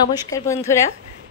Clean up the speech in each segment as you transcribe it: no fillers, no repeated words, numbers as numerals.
নমস্কার বন্ধুরা,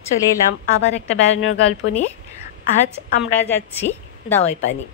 চলে এলাম আবার একটা বেড়ানোর গল্প নিয়ে। আজ আমরা যাচ্ছি দাওয়াই পানি।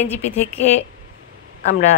এনজিপি থেকে আমরা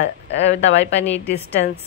দাওয়াই পানির ডিস্টেন্স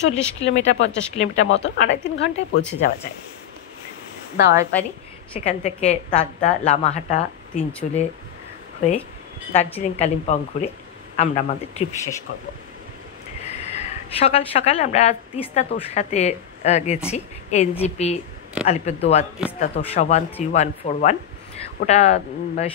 40 কিলোমিটার 50 কিলোমিটার মতো, 2.5-3 ঘন্টায় পৌঁছে যাওয়া যায় দাওয়াই পানি। সেখান থেকে তাগদা, লামাহাটা, তিনচুলে হয়ে দার্জিলিং, কালিম্পং ঘুরে আমরা আমাদের ট্রিপ শেষ করব। সকাল সকাল আমরা তিস্তা তোর্সাতে গেছি। এনজিপি আলিপুরদুয়ার তিস্তা তোর্সা 13141। ওটা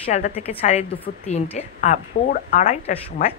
শিয়ালদা থেকে ছাড়ে দুপুর 3টে, আর ভোর 2:30টার সময়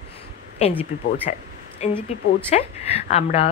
এনজিপি পৌঁছায়। এনজিপি পৌঁছে আমরা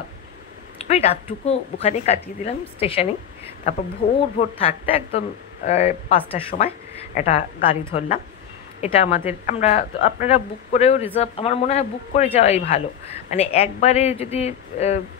ওই রাতটুকু ওখানে কাটিয়ে দিলাম স্টেশনেই। তারপর ভোর ভোর থাকতে একদম 5টার সময় একটা গাড়ি ধরলাম। এটা আমাদের আপনারা বুক করেও রিজার্ভ, আমার মনে হয় বুক করে যাওয়াই ভালো। মানে একবারে যদি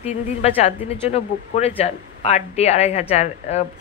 3 দিন বা 4 দিনের জন্য বুক করে যান, পার ডে 2,500,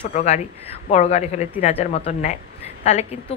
ছোটো গাড়ি, বড় গাড়ি হলে 3,000 মতন নেয়, তাহলে কিন্তু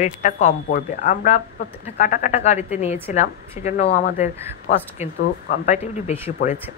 রেটটা কম পড়বে। আমরা প্রত্যেকটা কাটা কাটা গাড়িতে নিয়েছিলাম, সেজন্য আমাদের কস্ট কিন্তু কম্পারেটিভলি বেশি পড়েছে।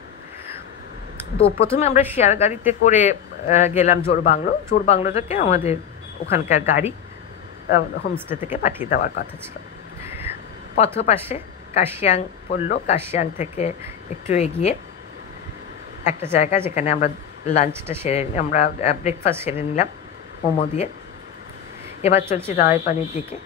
তো প্রথমে আমরা শেয়ার গাড়িতে করে গেলাম জোরবাংলো থেকে আমাদের ওখানকার গাড়ি হোমস্টে থেকে পাঠিয়ে দেওয়ার কথা ছিল। পথপাশে কাশিয়াং পড়লো। কাশিয়াং থেকে একটু এগিয়ে একটা জায়গা, যেখানে আমরা লাঞ্চটা আমরা ব্রেকফাস্ট সেরে নিলাম মোমো দিয়ে। এবার চলছি দাওয়াই পানির দিকে।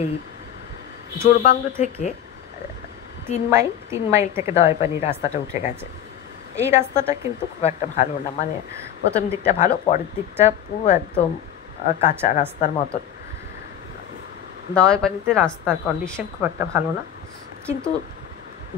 এই জোরবাংলো থেকে 3 মাইল থেকে দাওয়াই পানির রাস্তাটা উঠে গেছে। এই রাস্তাটা কিন্তু খুব একটা ভালো না, মানে প্রথম দিকটা ভালো, পরের দিকটা পুরো একদম কাঁচা রাস্তার মতন। দাওয়াই পানিতে রাস্তার কন্ডিশন খুব একটা ভালো না, কিন্তু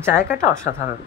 জায়গাটা অসাধারণ।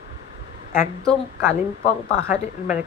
একদম কালিম্পং পাহাড়ে, মানে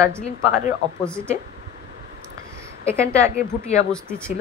দার্জিলিং পাহাড়ের অপোজিটে। এখানটা আগে ভুটিয়া বস্তি ছিল,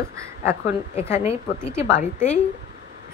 এখন এখানেই প্রতিটি বাড়িতেই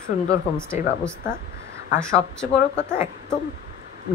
সুন্দর হোমস্টের ব্যবস্থা। আর সবচেয়ে বড় কথা, একদম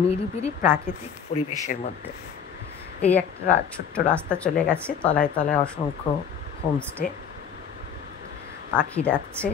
নিরিবিলি প্রাকৃতিক পরিবেশের মধ্যে এই একটা ছোট্ট রাস্তা চলে গেছে। তলায় তলায় অসংখ্য হোমস্টে। পাখি ডাকছে,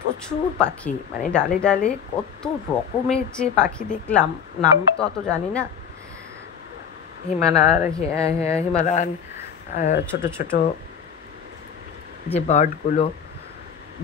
প্রচুর পাখি, মানে ডালে ডালে কত রকমের যে পাখি দেখলাম, নাম তো অত জানি না। হিমালয়ান ছোট ছোট যে বার্ডগুলো,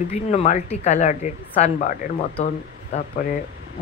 বিভিন্ন মাল্টি কালারের, সানবার্ডের মতন, তারপরে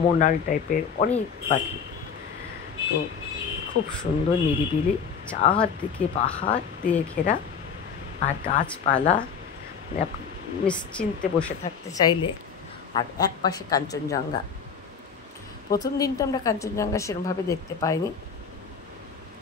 মোনাল টাইপের অনেক পাখি। তো খুব সুন্দর নিরিবিলি, চারদিকে পাহাড় দিয়ে ঘেরা আর গাছপালা, মানে আপনি নিশ্চিন্তে বসে থাকতে চাইলে। আর এক পাশে কাঞ্চনজঙ্ঘা। প্রথম দিনটা আমরা কাঞ্চনজঙ্ঘা সেরকমভাবে দেখতে পাইনি,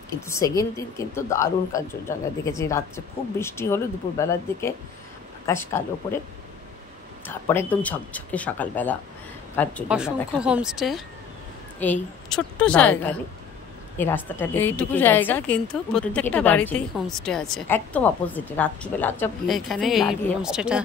কিন্তু সেকেন্ড দিন কিন্তু দারুণ কাঞ্চনজঙ্ঘা দেখেছি। রাত্রে খুব বৃষ্টি হলো, দুপুরবেলার দিকে আকাশ কালো করে, তারপর একদম ঝকঝকে সকালবেলা কাঞ্চনজঙ্ঘা দেখা। হোমস্টে এই ছোট্ট জায়গা, এই রাস্তাটা এইটুকু জায়গা, কিন্তু প্রত্যেকটা বাড়িতেই হোমস্টে আছে। একদম অপোজিটে রাত্রিবেলা এখানে এই হোমস্টেটা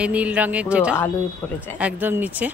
এই নীল রঙের, যেটা আলোয় ভরে যায় একদম নিচে।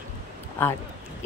আর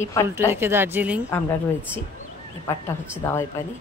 এই পাটটা থেকে দার্জিলিং আমরা রয়েছি। এই পাটটা হচ্ছে দাওয়াই পানি।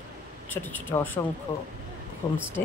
ছোট ছোট অসংখ্য হোমস্টে।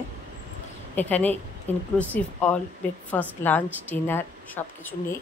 এখানে inclusive all breakfast, lunch, dinner সব কিছু নিয়ে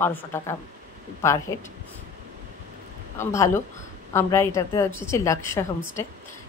1200 টাকা পার হেড। ভালো। আমরা এটাতে এসেছি লাক্সা হোমস্টে,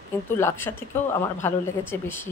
কিন্তু লাক্সা থেকেও আমার ভালো লেগেছে বেশি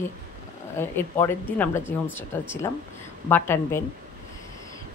এর পরের দিন আমরা যে হোমস্টেটা ছিলাম, বাটান বেন।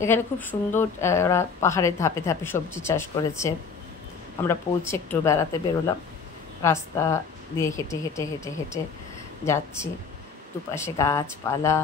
এখানে খুব সুন্দর, ওরা পাহাড়ের ধাপে ধাপে সবজি চাষ করেছে। আমরা পৌঁছে একটু বেড়াতে বেরোলাম, রাস্তা দিয়ে হেঁটে হেঁটে হেঁটে হেঁটে যাচ্ছি। দুপাশে গাছপালা,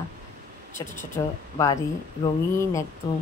ছোট ছোট বাড়ি, রঙিন একদম,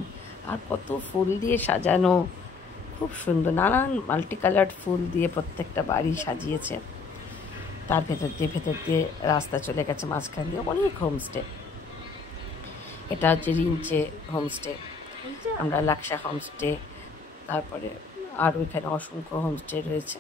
আর কত ফুল দিয়ে সাজানো, খুব সুন্দর, নানান মাল্টি কালার্ড ফুল দিয়ে প্রত্যেকটা বাড়ি সাজিয়েছে। তার ভেতর দিয়ে রাস্তা চলে গেছে, মাঝখান দিয়ে অনেক হোমস্টে। এটা হচ্ছে রিঞ্চে হোমস্টে, আমরা লাক্সা হোমস্টে, তারপরে আরও এখানে অসংখ্য হোমস্টে রয়েছে।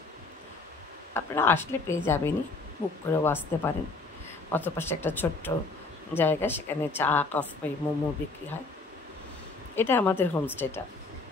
আপনারা আসলে পেয়ে যাবেনই, বুক করেও আসতে পারেন। অতপাশে একটা ছোট্ট জায়গা, সেখানে চা, কফি, মোমো বিক্রি হয়। এটা আমাদের হোমস্টেটা।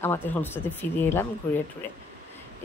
আমাদের হোমস্টেতে ফিরে এলাম ঘুরে টুরে।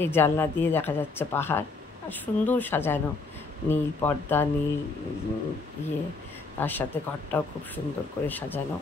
এই জানলা দিয়ে দেখা যাচ্ছে পাহাড়, আর সুন্দর সাজানো, নীল পর্দা, নীল তার সাথে ঘরটাও খুব সুন্দর করে সাজানো।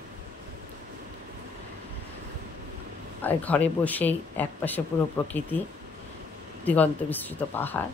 আর ঘরে বসেই একপাশে পুরো প্রকৃতি, দিগন্ত বিস্তৃত পাহাড়।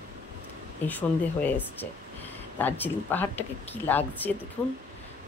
এই সন্ধে হয়ে এসছে, দার্জিলিং পাহাড়টাকে কি লাগছে দেখুন,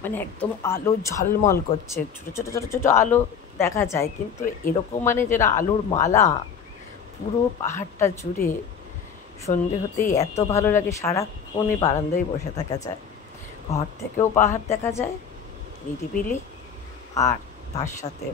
মানে একদম আলো ঝলমল করছে, ছোটো ছোটো ছোটো ছোটো আলো দেখা যায়, কিন্তু এরকম মানে যেটা আলোর মালা পুরো পাহাড়টা জুড়ে। সন্ধে হতেই এত ভালো লাগে, সারাক্ষণই বারান্দায় বসে থাকা যায়, ঘর থেকেও পাহাড় দেখা যায় নিরিবিলি, আর তার সাথে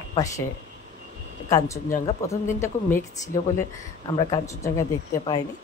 একপাশে কাঞ্চনজঙ্ঘা। প্রথম দিনটা খুব মেঘ ছিল বলে আমরা কাঞ্চনজঙ্ঘা দেখতে পাইনি,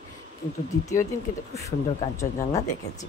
কিন্তু দ্বিতীয় দিন কিন্তু খুব সুন্দর কাঞ্চনজঙ্ঘা দেখেছি।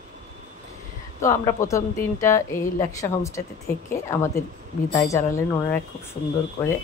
তো আমরা প্রথম দিনটা এই লাক্সা হোমস্টেতে থেকে আমাদের বিদায় জানালেন ওনারা খুব সুন্দর করে,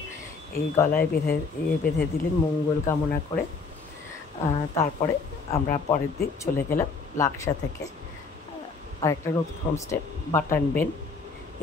এই গলায় বেঁধে দিলেন মঙ্গল কামনা করে। তারপরে আমরা পরের দিন চলে গেলাম লাক্সা থেকে আরেকটা নতুন হোমস্টে বাটান বেন।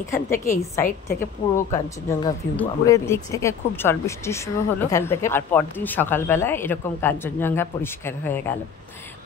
এখান থেকে এই সাইড থেকে পুরো কাঞ্চনজঙ্ঘা ভিউ, দুপুরের দিক থেকে খুব ঝড় বৃষ্টি শুরু হলো এখান থেকে, আর পরদিন সকালবেলায় এরকম কাঞ্চনজঙ্ঘা পরিষ্কার হয়ে গেল।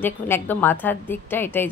দেখুন একদম মাথার দিকটা, এটাই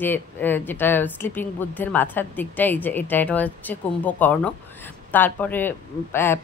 যেটা স্লিপিং বুদ্ধের মাথার দিকটা, এটা হচ্ছে কুম্ভকর্ণ, তারপরে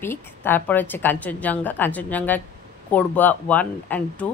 পিক, তারপরে হচ্ছে কাঞ্চনজঙ্ঘা কোরবা 1 and 2,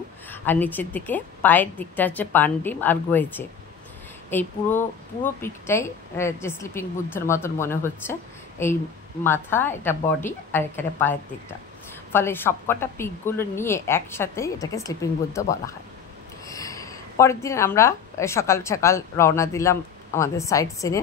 আর নিচের দিকে পায়ের দিকটা হচ্ছে পান্ডিম আর গোয়েচে। এই পুরো পিকটাই যে স্লিপিং বুদ্ধের মতন মনে হচ্ছে, এই মাথা, এটা বডি, আর এখানে পায়ের দিকটা, ফলে সবকটা পিকগুলো নিয়ে একসাথে এটাকে স্লিপিং বুদ্ধ বলা হয়। পরের দিন আমরা সকাল সকাল রওনা দিলাম আমাদের সাইট সিনে,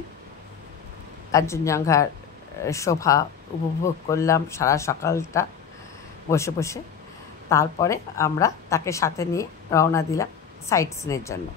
কাঞ্চনজঙ্ঘার শোভা উপভোগ করলাম সারা সকালটা বসে বসে। তারপরে আমরা তাকে সাথে নিয়ে রওনা দিলাম সাইট সিনের জন্য।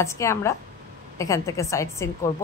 আজকে আমরা এখান থেকে সাইট সিন করব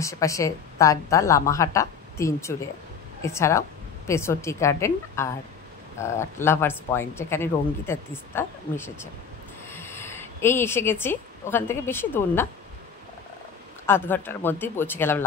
আশেপাশে তাগদা, লামাহাটা, তিনচুরে, এছাড়াও পেসো টি গার্ডেন আর লাভার্স পয়েন্ট, যেখানে রঙ্গিত আর তিস্তা মিশেছে। এই এসে গেছি, ওখান থেকে বেশি দূর না, আধ ঘন্টার মধ্যেই পৌঁছে গেলাম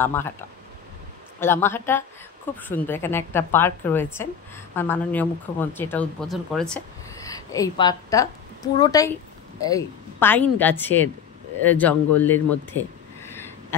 লামাহাটা খুব সুন্দর। এখানে একটা পার্ক রয়েছে, আমার মাননীয় মুখ্যমন্ত্রী এটা উদ্বোধন করেছে। এই পার্কটা পুরোটাই এই পাইন গাছের জঙ্গলের মধ্যে,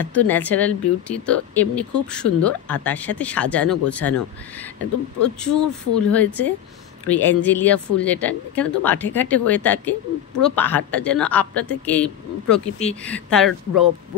এত ন্যাচারাল বিউটি তো এমনি খুব সুন্দর, আর তার সাথে সাজানো গোছানো, একদম প্রচুর ফুল হয়েছে। ওই অ্যাঞ্জেলিয়া ফুল যেটা এখানে তো মাঠে ঘাটে হয়ে থাকে, পুরো পাহাড়টা যেন আপনা থেকেই প্রকৃতি তার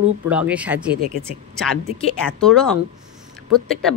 রূপ রঙে সাজিয়ে রেখেছে। চারদিকে এত রং, প্রত্যেকটা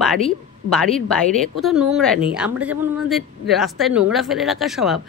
বাড়ির বাইরে কোথাও নোংরা নেই। আমরা যেমন আমাদের রাস্তায় নোংরা ফেলে রাখার স্বভাব,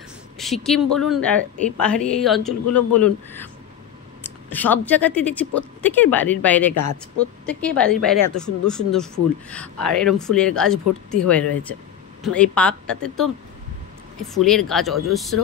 সিকিম বলুন আর এই পাহাড়ি এই অঞ্চলগুলো বলুন, সব জায়গাতেই দেখছি প্রত্যেকের বাড়ির বাইরে গাছ, প্রত্যেকের বাড়ির বাইরে এত সুন্দর সুন্দর ফুল, আর এরকম ফুলের গাছ ভর্তি হয়ে রয়েছে। এই পার্কটাতে তো ফুলের গাছ অজস্র,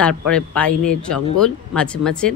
তারপরে পাইনের জঙ্গল মাঝে মাঝে,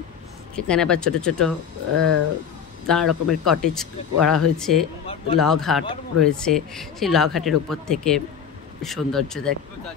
সেখানে আবার ছোটো ছোটো নানা রকমের কটেজ করা হয়েছে, লগ হাট রয়েছে, সেই লগ হাটের উপর থেকে সৌন্দর্য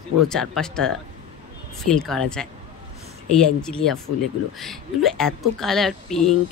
পুরো চারপাশটা ফিল করা যায়। এই অ্যাঞ্জেলিয়া ফুল এগুলো এত কালার, পিঙ্ক,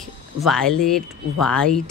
ভায়োলেট, হোয়াইট,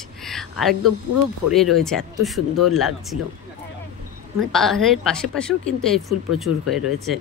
আর একদম পুরো ভরে রয়েছে, এত সুন্দর লাগছিল। মানে পাহাড়ের পাশেও কিন্তু এই ফুল প্রচুর হয়ে রয়েছে,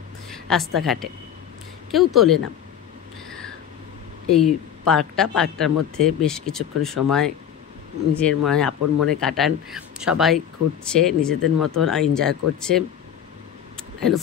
রাস্তাঘাটে কেউ তোলে না। এই পার্কটার মধ্যে বেশ কিছুক্ষণ সময় নিজের আপন মনে কাটান, সবাই ঘুরছে নিজেদের মতন, এনজয় করছে,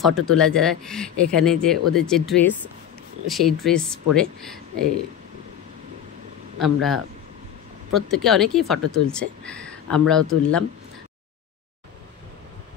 ফটো তোলা যায়। এখানে যে ওদের যে ড্রেস, সেই ড্রেস পরে আমরা প্রত্যেকে অনেকেই ফটো তুলছে, আমরাও তুললাম।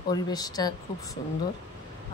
পরিবেশটা খুব সুন্দর,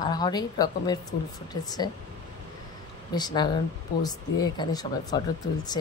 আর হরেক রকমের ফুল ফুটেছে, বেশ নানান পোজ দিয়ে এখানে সবাই ফটো তুলছে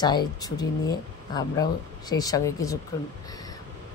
চায়ের ঝুড়ি নিয়ে। আমরাও সেই সঙ্গে কিছুক্ষণ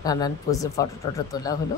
নানান পোজে ফটো তোলা হলো।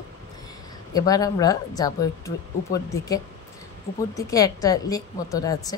এবার আমরা যাব একটু উপর দিকে একটা লেক মতন আছে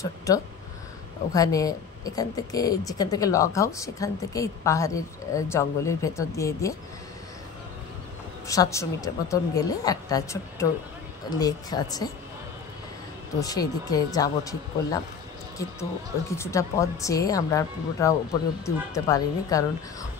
ছোট্ট, ওখানে যেখান থেকে লগ হাউস, সেখান থেকে পাহাড়ের জঙ্গলের ভেতর দিয়ে 700 মিটার মতন গেলে একটা ছোট্ট লেক আছে। তো সেই দিকে যাব ঠিক করলাম, কিন্তু কিছুটা পথ যেয়ে আমরা পুরোটা উপরে অবধি উঠতে পারিনি, কারণ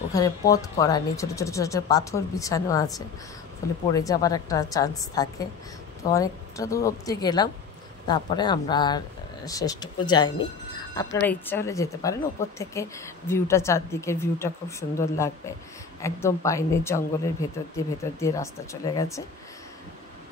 ওখানে পথ করা নেই, ছোটো ছোটো ছোটো ছোটো পাথর বিছানো আছে, ফলে পড়ে যাবার একটা চান্স থাকে। তো অনেকটা দূর অবধি গেলাম, তারপরে আমরা আর শেষটুকু যাইনি। আপনারা ইচ্ছা হলে যেতে পারেন, ওপর থেকে চারদিকের ভিউটা খুব সুন্দর লাগবে। একদম পাইনের জঙ্গলের ভেতর দিয়ে রাস্তা চলে গেছে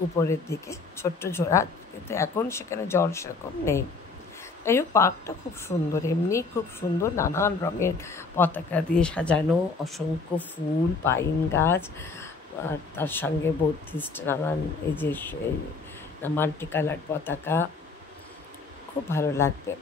উপরের দিকে, ছোট্ট ঝোড়া, কিন্তু এখন সেখানে জল সেরকম নেই। এই পার্কটা খুব সুন্দর, এমনি খুব সুন্দর, নানান রঙের পতাকা দিয়ে সাজানো, অসংখ্য ফুল, পাইন গাছ, আর তার সঙ্গে বুদ্ধিস্ট নানান এই যে মাল্টি কালার পতাকা। খুব ভালো লাগবে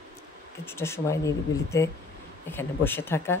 কিছুটা সময় নিরিবিলিতে এখানে বসে থাকা,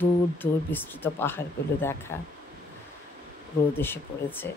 দূর দূর বিস্তৃত পাহাড়গুলো দেখা। রোদ এসে পড়েছে,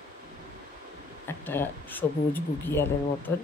একটা সবুজ বুগিয়ালের মতন।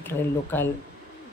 এখানে লোকাল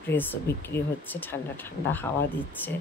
ড্রেসও বিক্রি হচ্ছে, ঠান্ডা ঠান্ডা হাওয়া দিচ্ছে।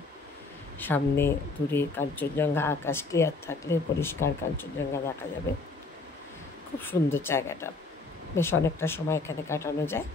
সামনে দূরে কাঞ্চনজঙ্ঘা, আকাশ ক্লিয়ার থাকলে পরিষ্কার কাঞ্চনজঙ্ঘা দেখা যাবে। খুব সুন্দর জায়গাটা, বেশ অনেকটা সময় এখানে কাটানো যায়।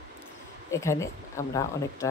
এখানে আমরা অনেকটা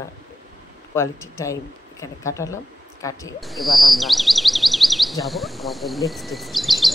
কোয়ালিটি টাইম এখানে কাটালাম, কাটিয়ে এবার আমরা যাব আমাদের নেক্সট ডেস্টিনেশনে।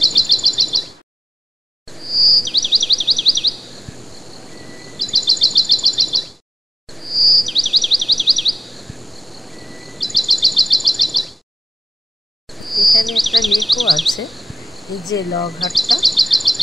এখানে একটা লেকও আছে, এই যে লগঘাটটা,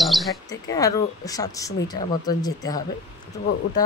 লগঘাট থেকে আরও 700 মিটার মতন যেতে হবে। তো ওটা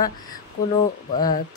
কোনো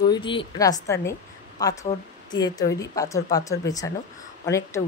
তৈরি রাস্তা নেই, পাথর দিয়ে তৈরি, পাথর বেছানো, অনেকটা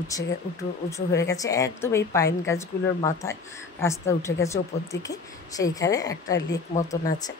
উঁচু হয়ে গেছে একদম। এই পাইন গাছগুলোর মাথায় রাস্তা উঠে গেছে ওপর দিকে, সেইখানে একটা লেক মতন আছে,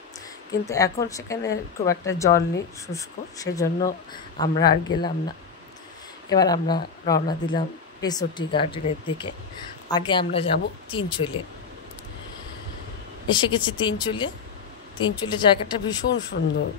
কিন্তু এখন সেখানে খুব একটা জল নেই, শুষ্ক, সেজন্য আমরা আর গেলাম না। এবার আমরা রওনা দিলাম পেসোটি গার্ডেনের দিকে। আগে আমরা যাব তিনচুলে। এসে গেছি তিনচুলে জায়গাটা ভীষণ সুন্দর,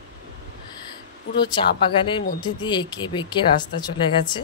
পুরো চা বাগানের মধ্যে দিয়ে এঁকে বেঁকে রাস্তা চলে গেছে।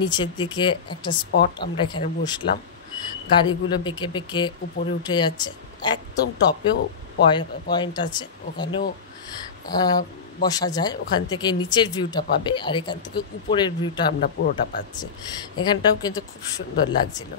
নিচের দিকে একটা স্পট, আমরা এখানে বসলাম, গাড়িগুলো বেঁকে বেঁকে উপরে উঠে যাচ্ছে। একদম টপেও পয়েন্ট আছে, ওখানেও বসা যায়, ওখান থেকে নিচের ভিউটা পাবে, আর এখান থেকে উপরের ভিউটা আমরা পুরোটা পাচ্ছি। এখানটাও কিন্তু খুব সুন্দর লাগছিল।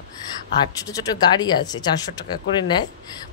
আর ছোট ছোট গাড়ি আছে, 400 টাকা করে নেয়,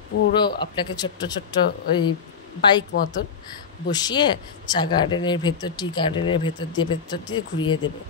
পুরো আপনাকে ছোট্ট ছোট্ট ওই বাইক মতন বসিয়ে চা গার্ডেনের ভেতর, টি গার্ডেনের ভেতর দিয়ে ঘুরিয়ে দেবে।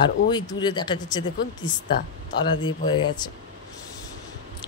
আর ওই দূরে দেখা যাচ্ছে দেখুন তিস্তা তলা দিয়ে বয়ে গেছে।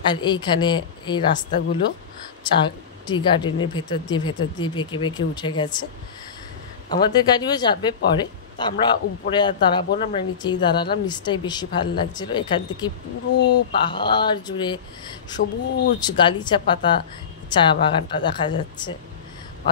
আর এইখানে এই রাস্তাগুলো চা টি গার্ডেনের ভেতর দিয়ে বেঁকে বেঁকে উঠে গেছে। আমাদের গাড়িও যাবে পরে, তা আমরা উপরে আর দাঁড়াবো না, আমরা নিচেই দাঁড়ালাম। নিচটাই বেশি ভালো লাগছিলো। এখান থেকে পুরো পাহাড় জুড়ে সবুজ গালিচা পাতা চা বাগানটা দেখা যাচ্ছে।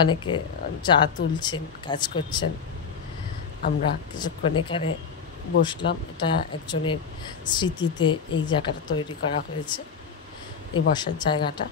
অনেকে চা তুলছেন, কাজ করছেন। আমরা কিছুক্ষণ এখানে বসলাম, এটা একজনের স্মৃতিতে এই জায়গাটা তৈরি করা হয়েছে, এই বসার জায়গাটা।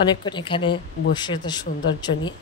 অনেকক্ষণ এখানে বসে তার সৌন্দর্য নিয়ে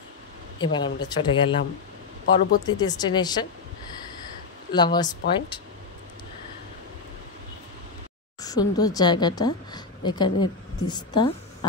এবার আমরা চলে গেলাম পরবর্তী ডেস্টিনেশন লাভার্স পয়েন্ট। সুন্দর জায়গাটা, এখানে তিস্তা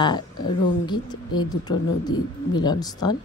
আর রঙ্গিত এই দুটো নদী মিলনস্থল।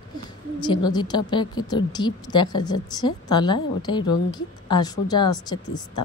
যে নদীটা অপেক্ষিত ডিপ দেখা যাচ্ছে তলায়, ওটাই রঙ্গিত, আর সোজা আসছে তিস্তা।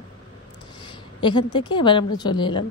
এখান থেকে এবার আমরা চলে এলাম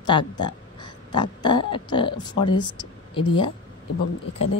তাকদা একটা ফরেস্ট এরিয়া, এবং এখানে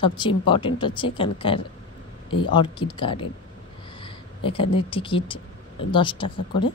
সবচেয়ে ইম্পর্টেন্ট হচ্ছে এখানকার এই অর্কিড গার্ডেন। এখানে টিকিট 10 টাকা করে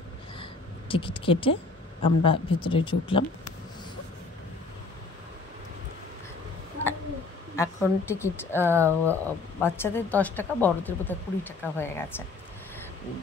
টিকিট কেটে আমরা ভিতরে ঢুকলাম। এখন টিকিট বাচ্চাদের 10 টাকা, বড়দের বোধহয় 20 টাকা হয়ে গেছে।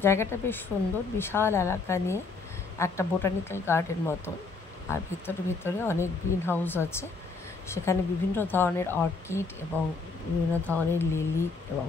জায়গাটা বেশ সুন্দর, বিশাল এলাকা নিয়ে একটা বোটানিক্যাল গার্ডেন মতো। আর ভিতরে অনেক গ্রিন হাউস আছে, সেখানে বিভিন্ন ধরনের অর্কিড এবং বিভিন্ন ধরনের লিলি এবং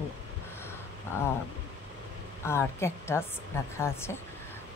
আর ক্যাকটাস রাখা আছে।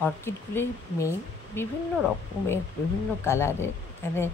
অর্কিডগুলোই মেইন, বিভিন্ন রকমের বিভিন্ন কালারের, এখানে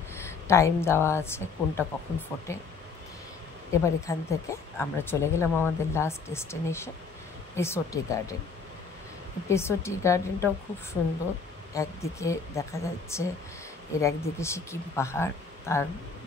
টাইম দেওয়া আছে কোনটা কখন ফোটে। এবার এখান থেকে আমরা চলে গেলাম আমাদের লাস্ট ডেস্টিনেশন পেসোটি গার্ডেন। পেসোটি গার্ডেনটাও খুব সুন্দর। একদিকে দেখা যাচ্ছে একদিকে সিকিম পাহাড়, তার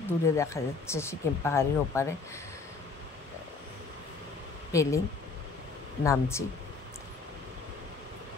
দূরে দেখা যাচ্ছে সিকিম পাহাড়ের ওপারে পেলিং, নামচি।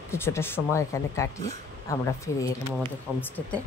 কিছুটা সময় এখানে কাটিয়ে আমরা ফিরে এলাম আমাদের হোমস্টেতে।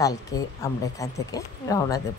কালকে আমরা এখান থেকে রওনা দেব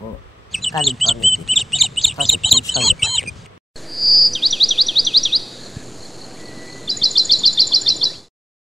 কালিম্পংয়ের দিকে। ততক্ষণ সঙ্গে থাকুন।